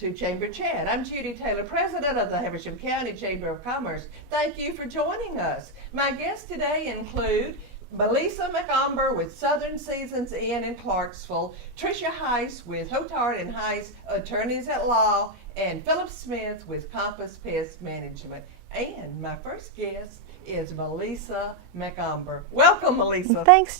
to Chamber Chat. I'm Judy Taylor, President of the Habersham County Chamber of Commerce. Thank you for joining us. My guests today include Melissa McOmber with Southern Seasons Inn in Clarksville, Tricia Heiss with Hotard and Heiss Attorneys at Law, and Philip Smith with Compass Pest Management. And my first guest is Melissa McOmber. Welcome, Melissa. Thanks,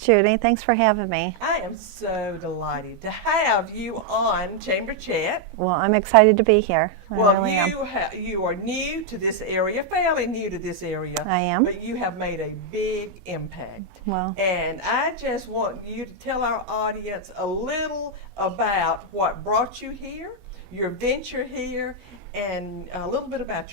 Judy. Thanks for having me. I am so delighted to have you on Chamber Chat. Well, I'm excited to be here. I really am. You are new to this area, fairly new to this area. I am. But you have made a big impact. Well, And I just want you to tell our audience a little about what brought you here, your venture here, and a little bit about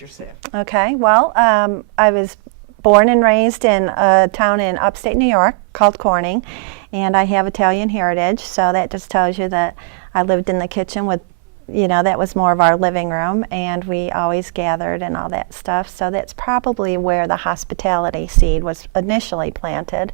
yourself. okay. Well, I was born and raised in a town in upstate New York called Corning, and I have Italian heritage, so that just tells you that I lived in the kitchen with, that was more of our living room, and we always gathered and all that stuff, so that's probably where the hospitality seed was initially planted.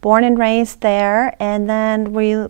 Born and raised there, and then we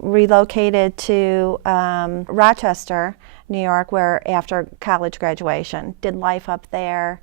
relocated to Rochester, New York, where after college graduation, did life up there,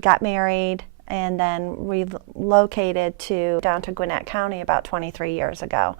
got married, and then relocated down to Gwinnett County about 23 years ago.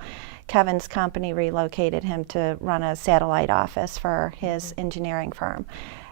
Kevin's company relocated him to run a satellite office for his engineering firm.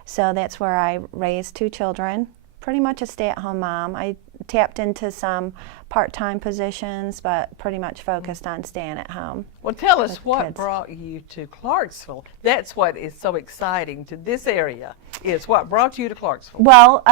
So that's where I raised two children, pretty much a stay-at-home mom. I tapped into some part-time positions, but pretty much focused on staying at home. Well, tell us with what kids. brought you to Clarksville. That's what is so exciting to this area, is what brought you to Clarksville. Well,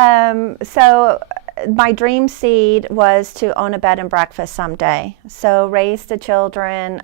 so my dream seed was to own a bed and breakfast someday. So raised the children,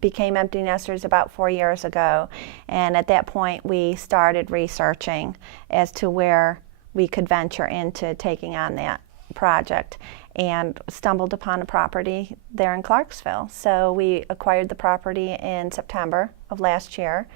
became empty nesters about 4 years ago. And at that point, we started researching as to where we could venture into taking on that project, and stumbled upon a property there in Clarksville. So we acquired the property in September of last year,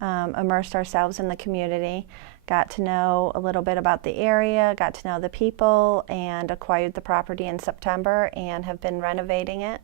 immersed ourselves in the community, got to know a little bit about the area, got to know the people, and acquired the property in September and have been renovating it,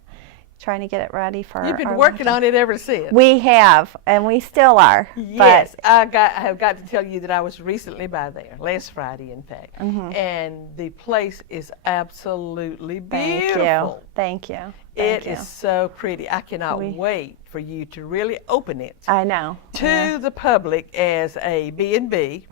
trying to get it ready for You've been our working winter. on it ever since. We have, and we still are. Yes, I have got to tell you that I was recently by there, last Friday in fact, and the place is absolutely beautiful. Thank you. It is so pretty. I cannot wait for you to really open it I know. to the public as a B&B.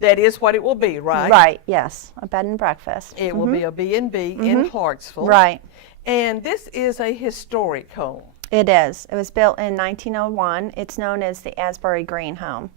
That is what it will be, right? Right, yes, a bed and breakfast. It will be a B&B in Clarksville. Right. And this is a historic home. It is. It was built in 1901. It's known as the Asbury Green Home.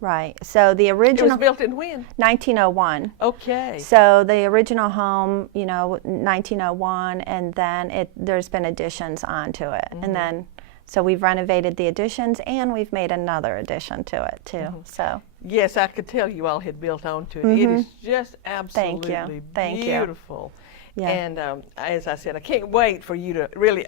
Right. So the It original was built in when? 1901. Okay. So the original home, 1901, and then there's been additions onto it, and then so we've renovated the additions, and we've made another addition to it too. So Yes, I could tell you all had built onto it. It is just absolutely Thank you. beautiful. Yeah. And as I said, I can't wait for you to really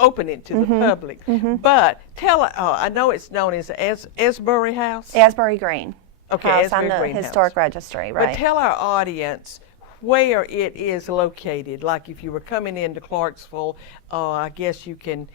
open it to the public. But tell, I know it's known as Asbury House. Asbury Green. Okay, House Asbury on the Green House. historic registry, right? But tell our audience where it is located. Like if you were coming into Clarksville, I guess you can.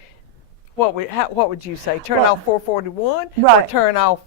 What would you say? Turn off 441, or Right. turn off.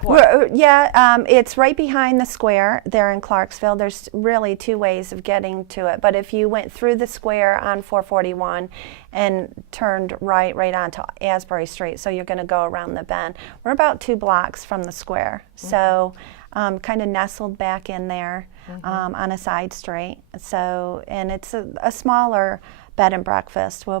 What? It's right behind the square there in Clarksville. There's really two ways of getting to it. But if you went through the square on 441 and turned right onto Asbury Street, so you're going to go around the bend, we're about 2 blocks from the square. So kind of nestled back in there on a side street. So, and it's a smaller bed and breakfast. We'll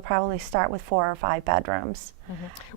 probably start with 4 or 5 bedrooms.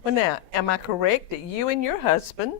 Well, now, am I correct that you and your husband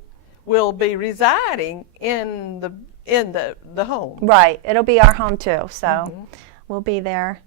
will be residing in the home? Right. It'll be our home too. So we'll be there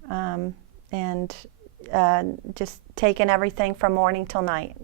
and just taking everything from morning till night,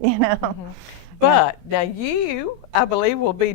But now you, I believe, will be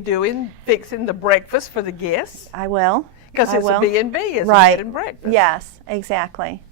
fixing the breakfast for the guests. I will. Because I it's will. a B&B, it's Right. a bed and breakfast. Yes, exactly.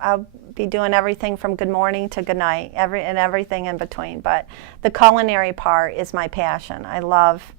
I'll be doing everything from good morning to good night, everything in between. But the culinary part is my passion. I love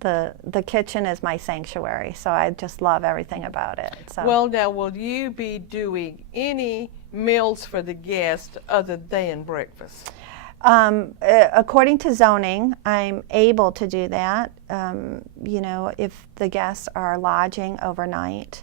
the kitchen is my sanctuary, so I just love everything about it. So. Well, now, will you be doing any meals for the guests other than breakfast? According to zoning, I'm able to do that. You know, if the guests are lodging overnight.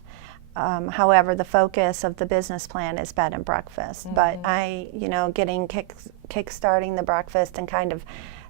However, the focus of the business plan is bed and breakfast. But you know, getting kick-starting the breakfast and kind of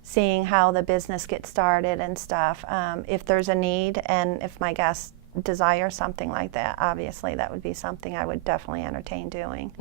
seeing how the business gets started and stuff. If there's a need and if my guests desire something like that, obviously that would be something I would definitely entertain doing.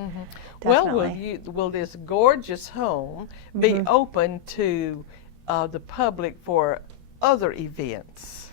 Well, Definitely. will this gorgeous home be open to the public for other events,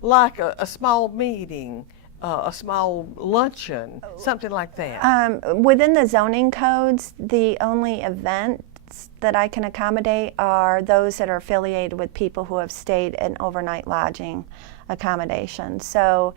like a small meeting, a small luncheon, something like that? Within the zoning codes, the only events that I can accommodate are those that are affiliated with people who have stayed in overnight lodging accommodation. So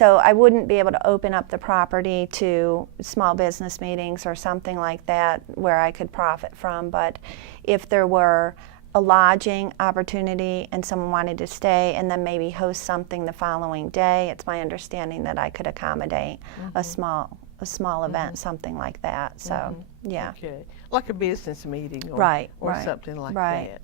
I wouldn't be able to open up the property to small business meetings or something like that where I could profit from. But if there were a lodging opportunity and someone wanted to stay and then maybe host something the following day, it's my understanding that I could accommodate a small event, something like that. So yeah. Okay, like a business meeting, or Right, or right, something like right, that.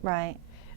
right.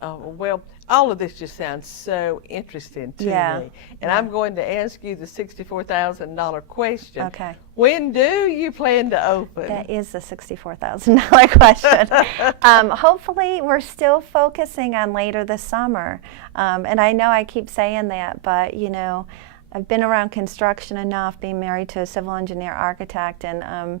Well, all of this just sounds so interesting to Yeah, me, and I'm going to ask you the $64,000 question. Okay. When do you plan to open? That is the $64,000 question. Hopefully, we're still focusing on later this summer. And I know I keep saying that, but you know, I've been around construction enough, being married to a civil engineer architect, and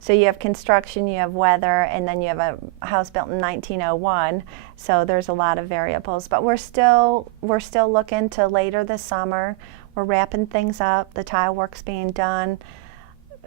so you have construction, you have weather, and then you have a house built in 1901. So there's a lot of variables, but we're still looking to later this summer. We're wrapping things up. The tile work's being done.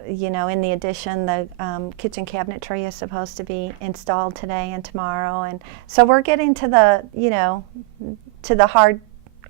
You know, in the addition, the kitchen cabinetry is supposed to be installed today and tomorrow, and so we're getting to the, you know, to the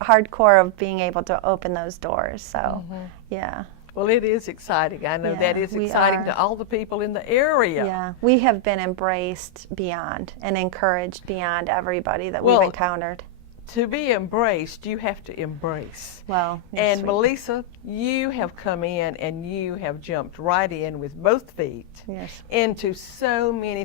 hardcore of being able to open those doors. So, yeah. Well, it is exciting. I know that Yeah, is we exciting are. to all the people in the area. Yeah, we have been embraced beyond and encouraged beyond everybody that Well, we've encountered. To be embraced, you have to embrace. Well, yes, And we- Melissa, you have come in and you have jumped right in with both feet Yes. into so many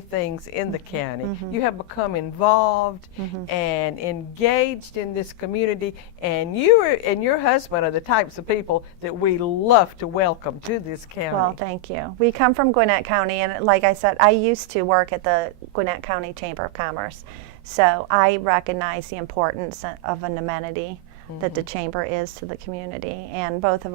things in the county. You have become involved and engaged in this community, and you and your husband are the types of people that we love to welcome to this county. Well, thank you. We come from Gwinnett County, and like I said, I used to work at the Gwinnett County Chamber of Commerce. So I recognize the importance of an amenity that the chamber is to the community, and both of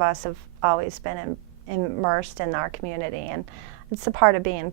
us have always been immersed in our community, and it's a part of being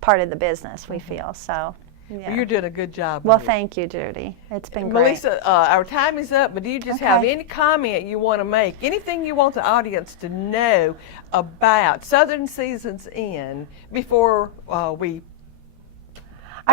part of the business, we feel. So, yeah. Well, you're doing a good job. Well, with it. thank you, Judy. It's been great. Melissa, our time is up, but do you just have Okay. any comment you want to make? Anything you want the audience to know about Southern Seasons Inn before we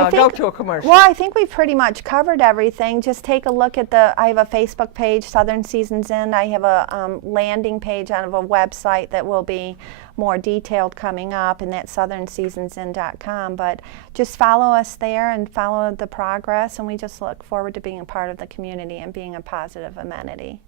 go to a commercial? Well, I think we've pretty much covered everything. Just take a look at I have a Facebook page, Southern Seasons Inn. I have a landing page on a website that will be more detailed coming up, and that's southernseasonsinn.com. But just follow us there and follow the progress, and we just look forward to being a part of the community and being a positive amenity.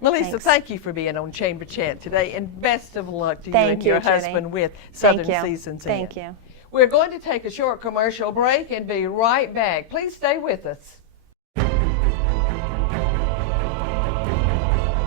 Melissa, Thanks. thank you for being on Chamber Chat today, and best of luck to you Thank and you, your Judy. husband with Southern Thank you. Seasons Inn. Thank you. We're going to take a short commercial break and be right back. Please stay with us.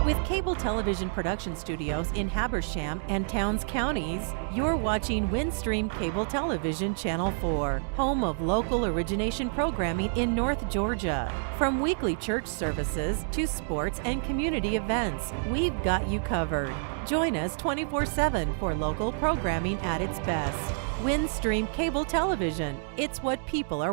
With cable television production studios in Habersham and Towns counties, you're watching Windstream Cable Television Channel 4, home of local origination programming in North Georgia. From weekly church services to sports and community events, we've got you covered. Join us 24/7 for local programming at its best. Windstream Cable Television, it's what people are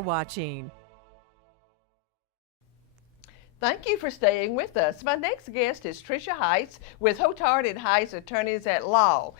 watching. Thank you for staying with us. My next guest is Tricia Heiss with Hotard and Heiss Attorneys at Law.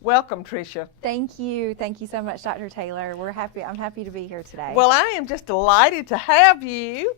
Welcome, Tricia. Thank you. Thank you so much, Dr. Taylor. I'm happy to be here today. Well, I am just delighted to have you,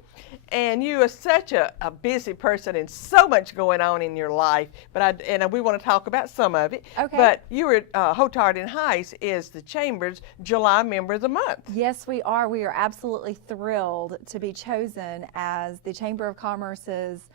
and you are such a busy person and so much going on in your life. But we want to talk about some of it. Okay. But you were Hotard and Heiss is the Chamber's July Member of the Month. Yes, we are. We are absolutely thrilled to be chosen as the Chamber of Commerce's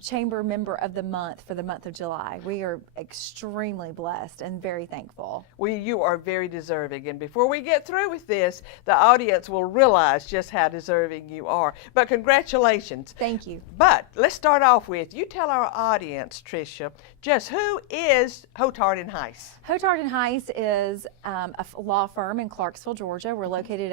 Chamber Member of the Month for the month of July. We are extremely blessed and very thankful. Well, you are very deserving. And before we get through with this, the audience will realize just how deserving you are. But congratulations. Thank you. But let's start off with, you tell our audience, Tricia, just who is Hotard and Heiss? Hotard and Heiss is a law firm in Clarksville, Georgia. We're located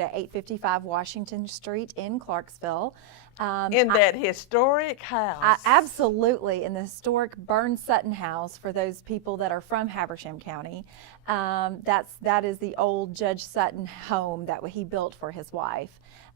at 855 Washington Street in Clarksville. In that historic house. Absolutely, in the historic Burns Sutton House, for those people that are from Habersham County. That is the old Judge Sutton home that he built for his wife.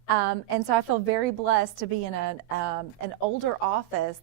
And so I feel very blessed to be in an older office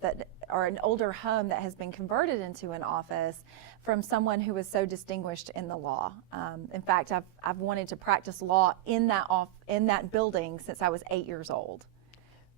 or an older home that has been converted into an office from someone who is so distinguished in the law. In fact, I've wanted to practice law in that building since I was 8 years old.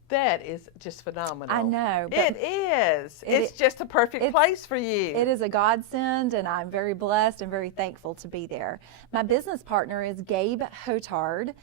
That is just phenomenal. I know. It is. It's just a perfect place for you. It is a godsend, and I'm very blessed and very thankful to be there. My business partner is Gabe Hotard.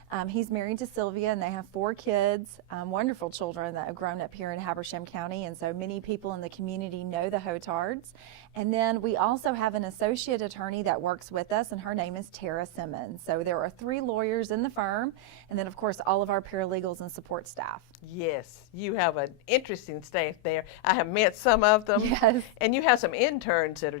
He's married to Sylvia, and they have 4 kids, wonderful children that have grown up here in Habersham County, and so many people in the community know the Hotards. And then we also have an associate attorney that works with us, and her name is Tara Simmons. So there are 3 lawyers in the firm, and then of course all of our paralegals and support staff. Yes, you have an interesting staff there. I have met some of them. Yes. And you have some interns that are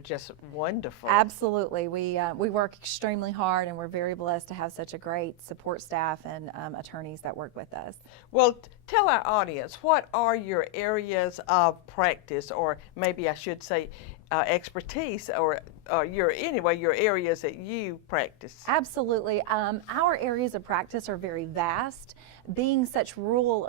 just wonderful. Absolutely. We work extremely hard, and we're very blessed to have such a great support staff and attorneys that work with us. Well, tell our audience, what are your areas of practice, or maybe I should say expertise, or your areas that you practice? Absolutely. Our areas of practice are very vast. Being such rural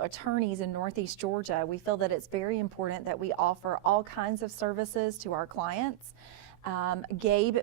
attorneys in Northeast Georgia, we feel that it's very important that we offer all kinds of services to our clients. Gabe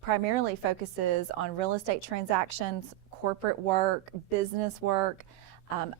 primarily focuses on real estate transactions, corporate work, business work.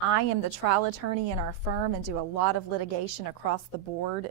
I am the trial attorney in our firm and do a lot of litigation across the board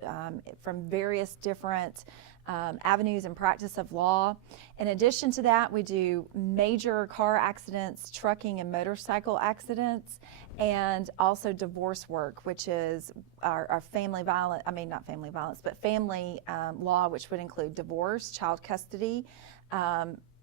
from various different avenues and practice of law. In addition to that, we do major car accidents, trucking and motorcycle accidents, and also divorce work, which is our family violence, not family violence, but family law, which would include divorce, child custody,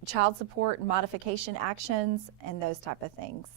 child support and modification actions, and those type of things.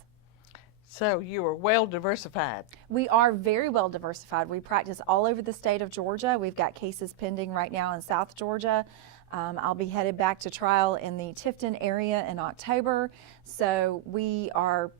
So you are well diversified. We are very well diversified. We practice all over the state of Georgia. We've got cases pending right now in South Georgia. I'll be headed back to trial in the Tifton area in October. So we are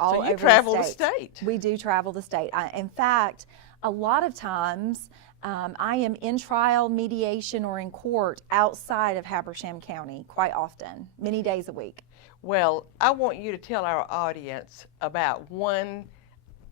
all over the state. So you travel the state. We do travel the state. In fact, a lot of times I am in trial, mediation, or in court outside of Habersham County quite often, many days a week. Well, I want you to tell our audience about one,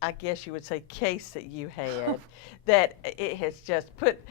I guess you would say, case that you had that it has just put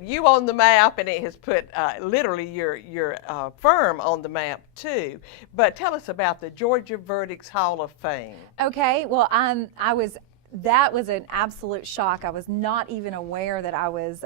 you on the map, and it has put literally your firm on the map too. But tell us about the Georgia Verdicts Hall of Fame. Okay, well, that was an absolute shock. I was not even aware that I was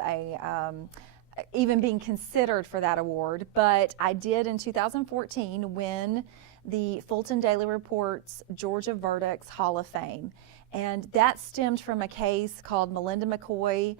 even being considered for that award, but I did in 2014 win the Fulton Daily Report's Georgia Verdicts Hall of Fame. And that stemmed from a case called Melinda McCoy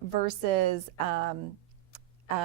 versus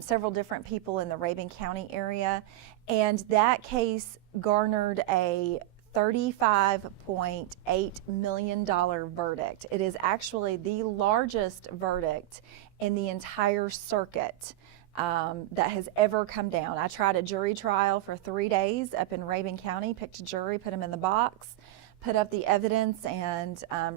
several different people in the Rabun County area. And that case garnered a $35.8 million verdict. It is actually the largest verdict in the entire circuit that has ever come down. I tried a jury trial for 3 days up in Rabun County, picked a jury, put them in the box, put up the evidence, and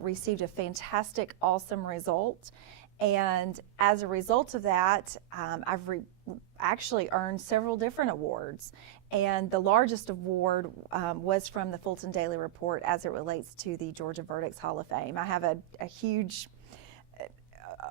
received a fantastic, awesome result. And as a result of that, I've actually earned several different awards. And the largest award was from the Fulton Daily Report as it relates to the Georgia Verdicts Hall of Fame. I have a huge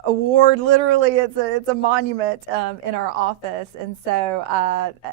award, literally, it's a monument in our office, and so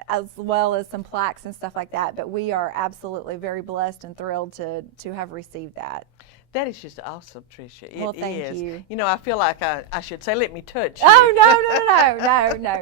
as well as some plaques and stuff like that. But we are absolutely very blessed and thrilled to have received that. That is just awesome, Tricia. Well, thank you. You know, I feel like I should say, let me touch you. Oh, no,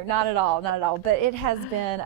not at all, not at all. But it has been,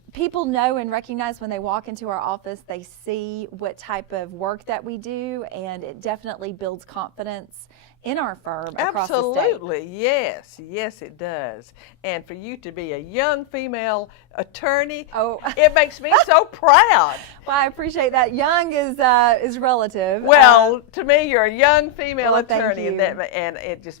people know and recognize when they walk into our office, they see what type of work that we do, and it definitely builds confidence in our firm across the state. Absolutely, yes, yes it does. And for you to be a young female attorney, Oh. it makes me so proud. Well, I appreciate that. Young is relative. Well, to me, you're a young female Well, thank attorney, you. And it just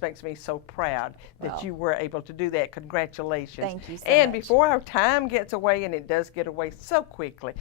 makes me so proud that Well, you were able to do that. Congratulations. thank you so And much. before our time gets away, and it does get away so quickly,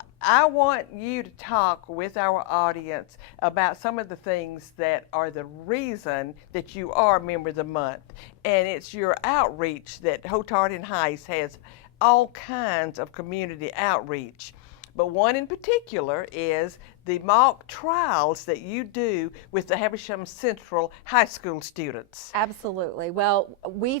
I want you to talk with our audience about some of the things that are the reason that you are Member of the Month. And it's your outreach that Hotard and Heiss has all kinds of community outreach. But one in particular is the mock trials that you do with the Habersham Central High School students. Absolutely. Well, we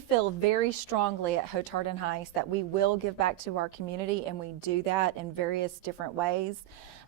feel very strongly at Hotard and Heiss that we will give back to our community, and we do that in various different ways.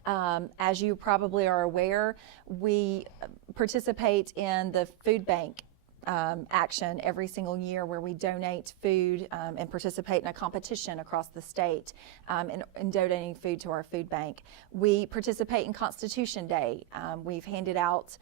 As you probably are aware, we participate in the food bank action every single year, where we donate food and participate in a competition across the state in donating food to our food bank. We participate in Constitution Day. We've handed out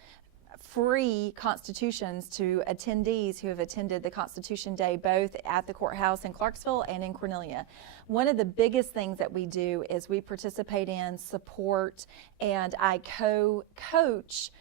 free constitutions to attendees who have attended the Constitution Day both at the courthouse in Clarksville and in Cornelia. One of the biggest things that we do is we participate in, support, and I co-coach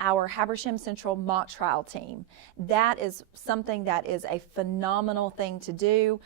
our Habersham Central mock trial team. That is something that is a phenomenal thing to do.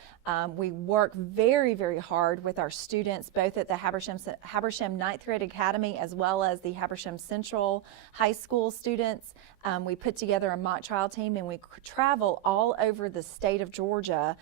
We work very, very hard with our students, both at the Habersham Ninth Grade Academy as well as the Habersham Central High School students. We put together a mock trial team, and we travel all over the state of Georgia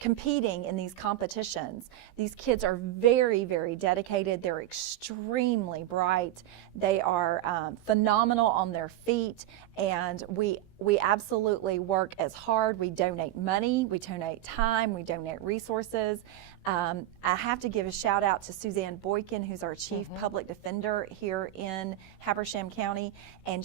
competing in these competitions. These kids are very, very dedicated. They're extremely bright. They are phenomenal on their feet, and we absolutely work as hard. We donate money, we donate time, we donate resources. I have to give a shout out to Suzanne Boykin, who's our Chief Public Defender here in Habersham County, and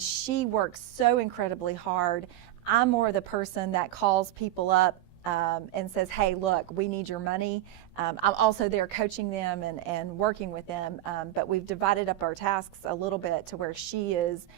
she works so incredibly hard. I'm more the person that calls people up and says, hey, look, we need your money. I'm also there coaching them and working with them, but we've divided up our tasks a little bit to where she is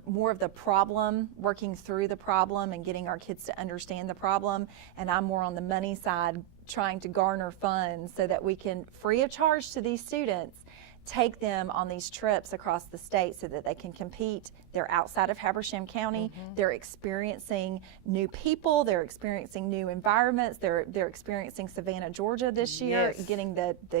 more of the problem, working through the problem and getting our kids to understand the problem, and I'm more on the money side, trying to garner funds so that we can, free of charge to these students, take them on these trips across the state so that they can compete. They're outside of Habersham County. They're experiencing new people. They're experiencing new environments. They're experiencing Savannah, Georgia this year, Yes. getting the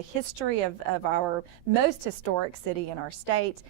history of our most historic city in our state.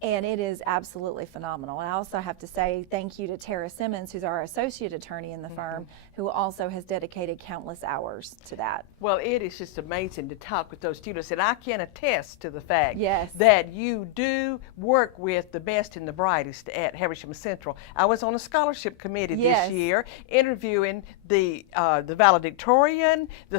And it is absolutely phenomenal. And I also have to say thank you to Tara Simmons, who's our associate attorney in the firm, who also has dedicated countless hours to that. Well, it is just amazing to talk with those students, and I can attest to the fact Yes. that you do work with the best and the brightest at Habersham Central. I was on a scholarship committee Yes. this year interviewing the valedictorian, the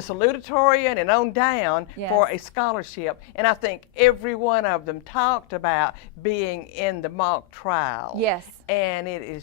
salutatorian, and on down for a scholarship, and I think every one of them talked about being in the mock trial. Yes. And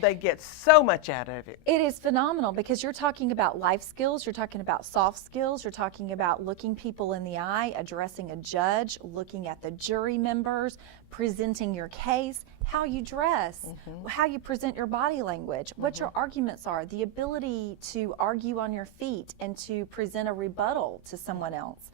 they get so much out of it. It is phenomenal because you're talking about life skills, you're talking about soft skills, you're talking about looking people in the eye, addressing a judge, looking at the jury members, presenting your case, how you dress, how you present your body language, what your arguments are, the ability to argue on your feet and to present a rebuttal to someone else.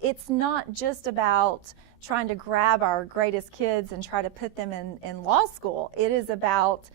It's not just about trying to grab our greatest kids and try to put them in law school. It is about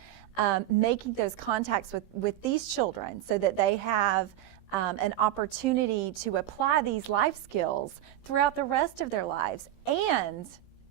making those contacts with these children so that they have an opportunity to apply these life skills throughout the rest of their lives.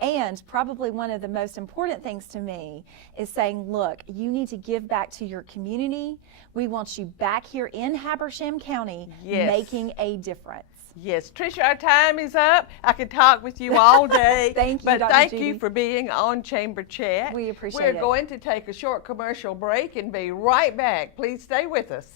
And probably one of the most important things to me is saying, look, you need to give back to your community. We want you back here in Habersham County making a difference. Yes, Tricia, our time is up. I could talk with you all day. Thank you, but Dr. thank Judy. you for being on Chamber Chat. We appreciate We're it. going to take a short commercial break and be right back. Please stay with us.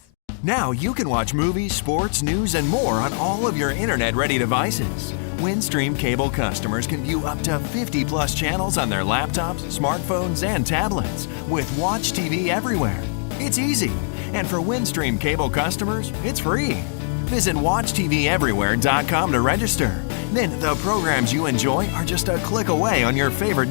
Now you can watch movies, sports, news, and more on all of your internet-ready devices. Windstream cable customers can view up to 50+ channels on their laptops, smartphones, and tablets with Watch TV Everywhere. It's easy. And for Windstream cable customers, it's free. Visit WatchTVEverywhere.com to register. Then the programs you enjoy are just a click away on your favorite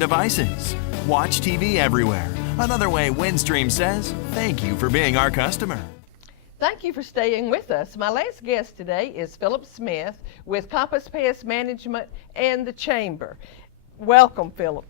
devices. Watch TV everywhere. Another way Windstream says thank you for being our customer. Thank you for staying with us. My last guest today is Philip Smith with Compass Pest Management and the Chamber. Welcome, Philip.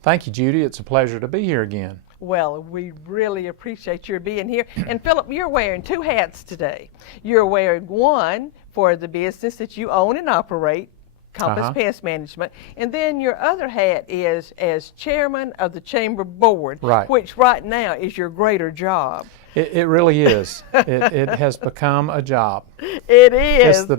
Thank you, Judy. It's a pleasure to be here again. Well, we really appreciate your being here. And Philip, you're wearing two hats today. You're wearing one for the business that you own and operate, Compass Pest Management, and then your other hat is as chairman of the Chamber Board, Right. which right now is your greater job. It really is. It has become a job. It is.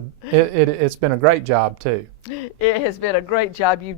It's been a great job too. It has been a great job. You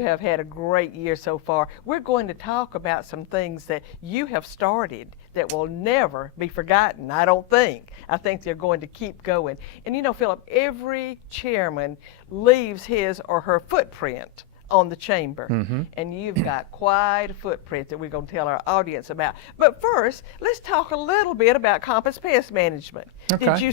have had a great year so far. We're going to talk about some things that you have started that will never be forgotten, I don't think. I think they're going to keep going. And you know, Philip, every chairman leaves his or her footprint on the chamber. And you've got quite a footprint that we're going to tell our audience about. But first, let's talk a little bit about Compass Pest Management. Okay. Did you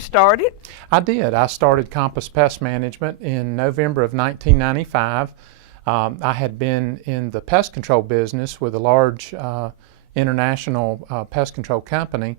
start it? I did. I started Compass Pest Management in November of 1995. I had been in the pest control business with a large international pest control company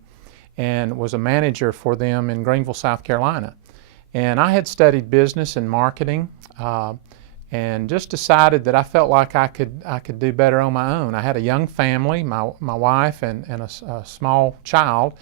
and was a manager for them in Greenville, South Carolina. And I had studied business and marketing and just decided that I felt like I could do better on my own. I had a young family, my wife and a small child,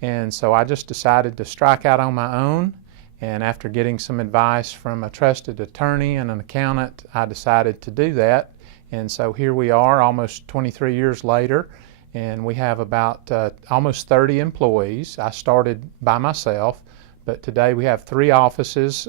and so I just decided to strike out on my own. And after getting some advice from a trusted attorney and an accountant, I decided to do that. And so here we are almost 23 years later, and we have about almost 30 employees. I started by myself, but today we have 3 offices,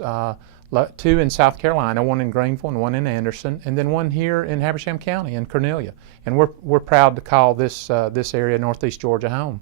2 in South Carolina, 1 in Greenville and 1 in Anderson, and then 1 here in Habersham County in Cornelia. And we're proud to call this area, Northeast Georgia, home.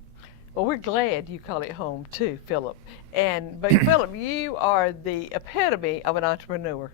Well, we're glad you call it home too, Philip. But Philip, you are the epitome of an entrepreneur.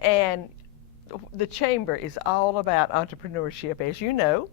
And the Chamber is all about entrepreneurship, as you know.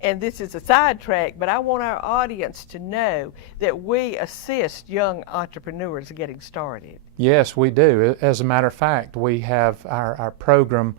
And this is a sidetrack, but I want our audience to know that we assist young entrepreneurs getting started. Yes, we do. As a matter of fact, we have our program,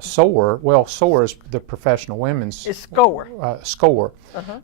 SOAR. Well, SOAR is the professional women's It's SCORE. SCORE.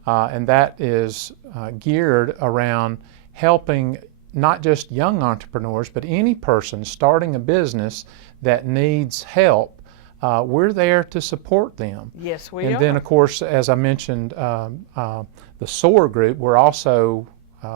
And that is geared around helping not just young entrepreneurs, but any person starting a business that needs help. We're there to support them. Yes, we and are. then, of course, as I mentioned, the SOAR group, we're also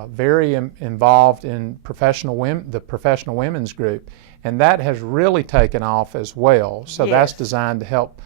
very involved in the professional women's group, and that has really taken off as well. So that's designed to help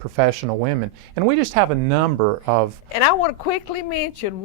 professional women. And we just have a number of... And I want to quickly mention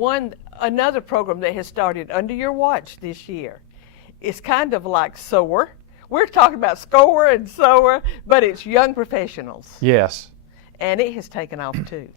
another program that has started under your watch this year. It's kind of like SOAR. We're talking about SCORE and SOAR, but it's young professionals. Yes. And it has taken off too.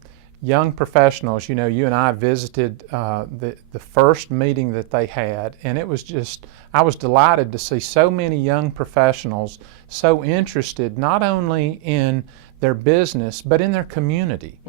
Young professionals, you know, you and I visited the first meeting that they had, and it was just, I was delighted to see so many young professionals so interested not only in their business, but in their community.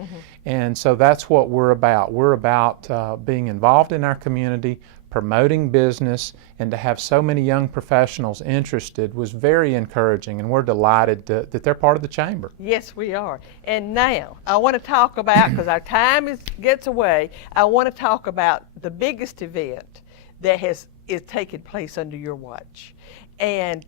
And so that's what we're about. We're about being involved in our community, promoting business, and to have so many young professionals interested was very encouraging, and we're delighted that they're part of the Chamber. Yes, we are. And now, I want to talk about, because our time gets away, I want to talk about the biggest event that is taking place under your watch. And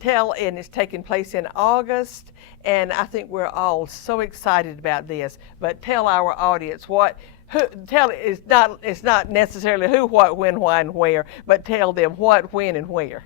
it's taking place in August, and I think we're all so excited about this. But tell our audience it's not necessarily who, what, when, why, and where, but tell them what, when, and where.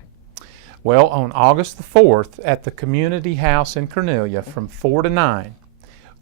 Well, on August the 4th at the Community House in Cornelia from 4 to 9,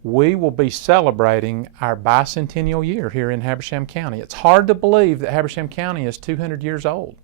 we will be celebrating our bicentennial year here in Habersham County. It's hard to believe that Habersham County is 200 years old,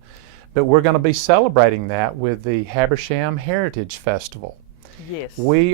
but we're going to be celebrating that with the Habersham Heritage Festival. Yes. We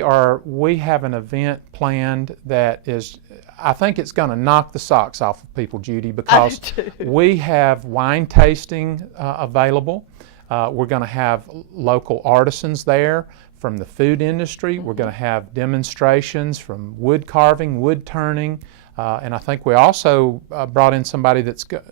have an event planned that is, I think it's going to knock the socks off of people, Judy, because we have wine tasting available. We're going to have local artisans there from the food industry. We're going to have demonstrations from wood carving, wood turning, And I think we also brought in somebody that's going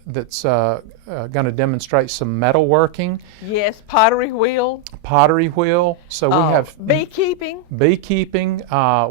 to demonstrate some metalworking, Yes, pottery wheel, pottery wheel. So we have beekeeping. beekeeping.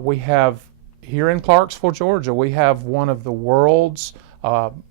We have here in Clarksville, Georgia, we have one of the world's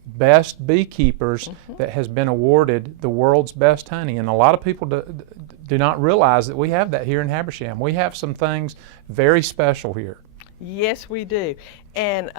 best beekeepers that has been awarded the world's best honey. And a lot of people do not realize that we have that here in Habersham. We have some things very special here. Yes, we do. And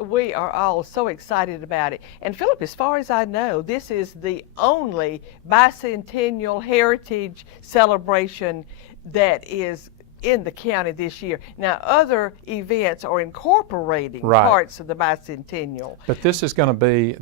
we are all so excited about it. And Philip, as far as I know, this is the only bicentennial heritage celebration that is in the county this year. Now, other events are incorporating parts of the bicentennial. But this is going to be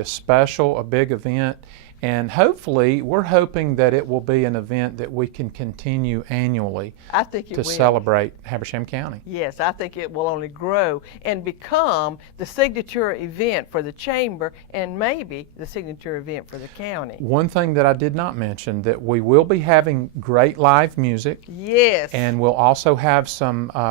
a big event. And hopefully, we're hoping that it will be an event that we can continue annually I think it to will. celebrate Habersham County. Yes, I think it will only grow and become the signature event for the chamber and maybe the signature event for the county. One thing that I did not mention, that we will be having great live music. Yes. And we'll also have some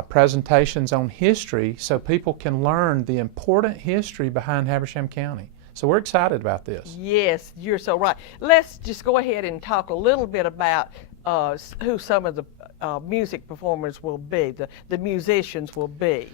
presentations on history so people can learn the important history behind Habersham County. So we're excited about this. Yes, you're so right. Let's just go ahead and talk a little bit about who some of the music performers will be, the musicians will be.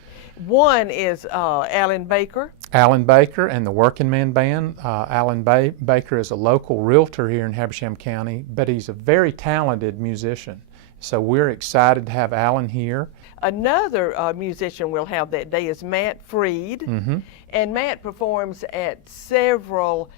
One is Alan Baker. Alan Baker and the Working Man Band. Alan Baker is a local realtor here in Habersham County, but he's a very talented musician. So we're excited to have Alan here. Another musician we'll have that day is Matt Freed. Mm-hmm. And Matt performs at several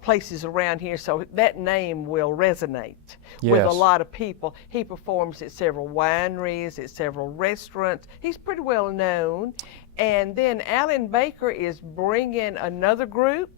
places around here, so that name will resonate with a Yes. lot of people. He performs at several wineries, at several restaurants. He's pretty well known. And then Alan Baker is bringing another group,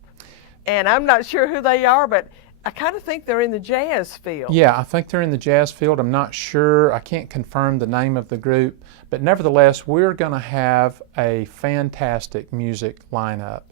and I'm not sure who they are, but I kind of think they're in the jazz field. Yeah, I think they're in the jazz field. I'm not sure. I can't confirm the name of the group. But nevertheless, we're going to have a fantastic music lineup.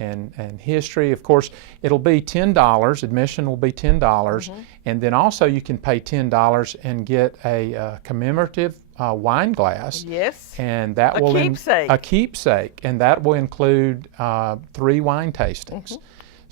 And history, of course, it'll be $10. Admission will be $10. And then also you can pay $10 and get a commemorative wine glass. Yes. And that A will keepsake. A keepsake. And that will include 3 wine tastings.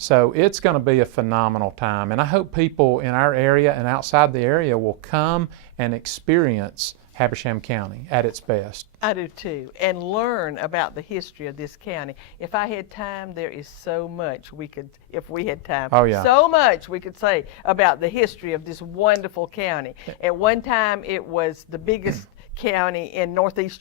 So it's going to be a phenomenal time, and I hope people in our area and outside the area will come and experience Habersham County at its best. I do too, and learn about the history of this county. If I had time, there is so much we could, if we had time, Oh, yeah. so much we could say about the history of this wonderful county. At one time, it was the biggest county in northeast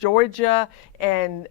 Georgia, and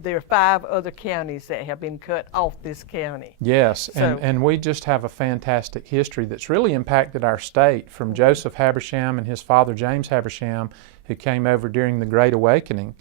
there are 5 other counties that have been cut off this county. Yes, So- and we just have a fantastic history that's really impacted our state, from Joseph Habersham and his father James Habersham, who came over during the Great Awakening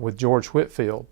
with George Whitefield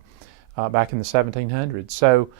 back in the 1700s. So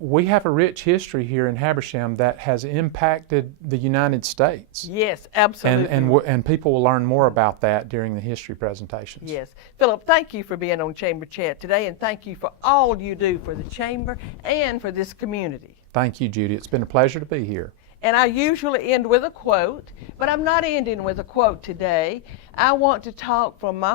we have a rich history here in Habersham that has impacted the United States. Yes, absolutely. And people will learn more about that during the history presentations. Yes. Philip, thank you for being on Chamber Chat today, and thank you for all you do for the Chamber and for this community. Thank you, Judy. It's been a pleasure to be here. And I usually end with a quote, but I'm not ending with a quote today. I want to talk from my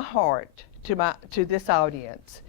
heart to this audience.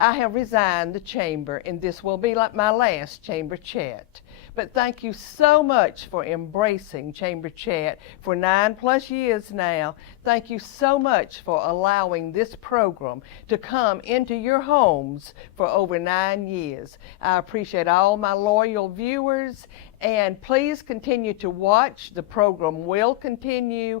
I have resigned the chamber, and this will be like my last Chamber Chat. But thank you so much for embracing Chamber Chat for 9+ years now. Thank you so much for allowing this program to come into your homes for over 9 years. I appreciate all my loyal viewers, and please continue to watch. The program will continue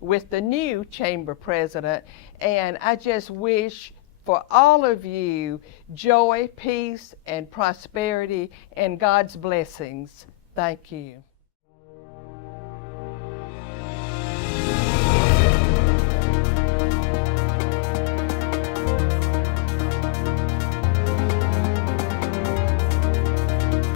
with the new Chamber President, and I just wish for all of you joy, peace, and prosperity, and God's blessings. Thank you.